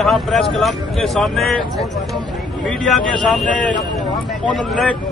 यहाँ press club के सामने मीडिया के सामने उन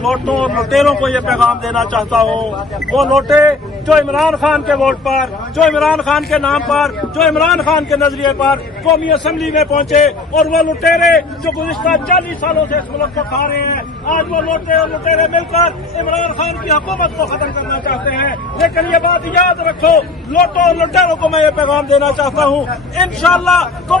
नोटों लुटेरों को ये पैगाम देना चाहता हूँ। वो नोटे जो इमरान खान के वोट पर, जो इमरान खान के नाम पर, जो इमरान खान के नजरिए पर कौमी असम्बली में पहुंचे, और वो लुटेरे जो गुज़िश्ता 40 सालों से इस मुल्क को खा रहे हैं, आज वो नोटे और लुटेरे मिलकर इमरान खान की हुकूमत को खत्म करना चाहते हैं। लेकिन ये बात याद रखो, लोटों और लुटेरों को मैं ये पैगाम देना चाहता हूँ, इंशाअल्लाह तुम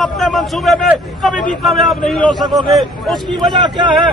अपने मंसूबे में कभी भी कामयाब नहीं हो सकोगे। उसकी वजह क्या है?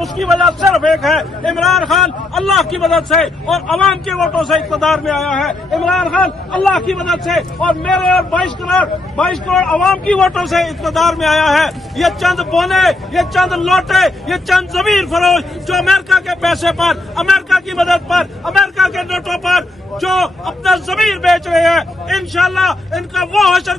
उसकी वजह सिर्फ एक है, इमरान खान अल्लाह की मदद से और अवाम के वोटों से इक़्तिदार में आया है। इमरान खान अल्लाह की मदद से और मेरे और 22 करोड़ अवाम की वोटों से इक़्तिदार में आया है। ये चंद बोने, ये चंद लौटे, ये चंद ज़मीर फरोश जो अमेरिका के पैसे पर, अमेरिका की मदद पर, अमेरिका के नोटों पर जो अपना जमीर बेच रहे हैं, इंशाअल्लाह इनका वो हशर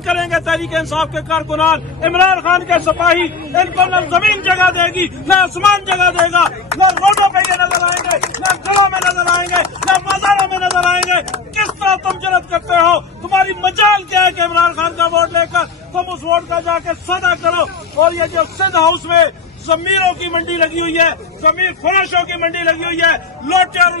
करेंगे तहरीक इंसाफ के कारकुनान। इमरान खान के सिपाही इनको न जमीन जगह देगी, न आसमान जगह देगा, न रोडों पे ये नजर आएंगे, न गलों में नजर आएंगे, न बाजारों में नजर आएंगे। किस तरह तुम जुर्रत करते हो? तुम्हारी मजाल क्या है कि इमरान खान का वोट लेकर तुम उस वोट का जाके सौदा करो? और ये जो सिंध हाउस में जमीरों की मंडी लगी हुई है, जमीर फरोशों की मंडी लगी हुई है, लोटे और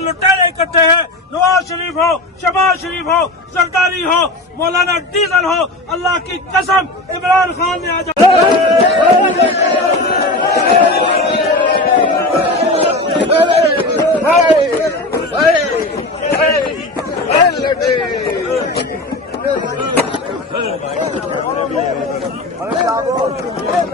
लुटेरे इकट्ठे हैं, नवाज शरीफ हो, शहबाज शरीफ हो, जरदारी हो, मौलाना डीजल हो, अल्लाह की कसम इमरान खान ने आज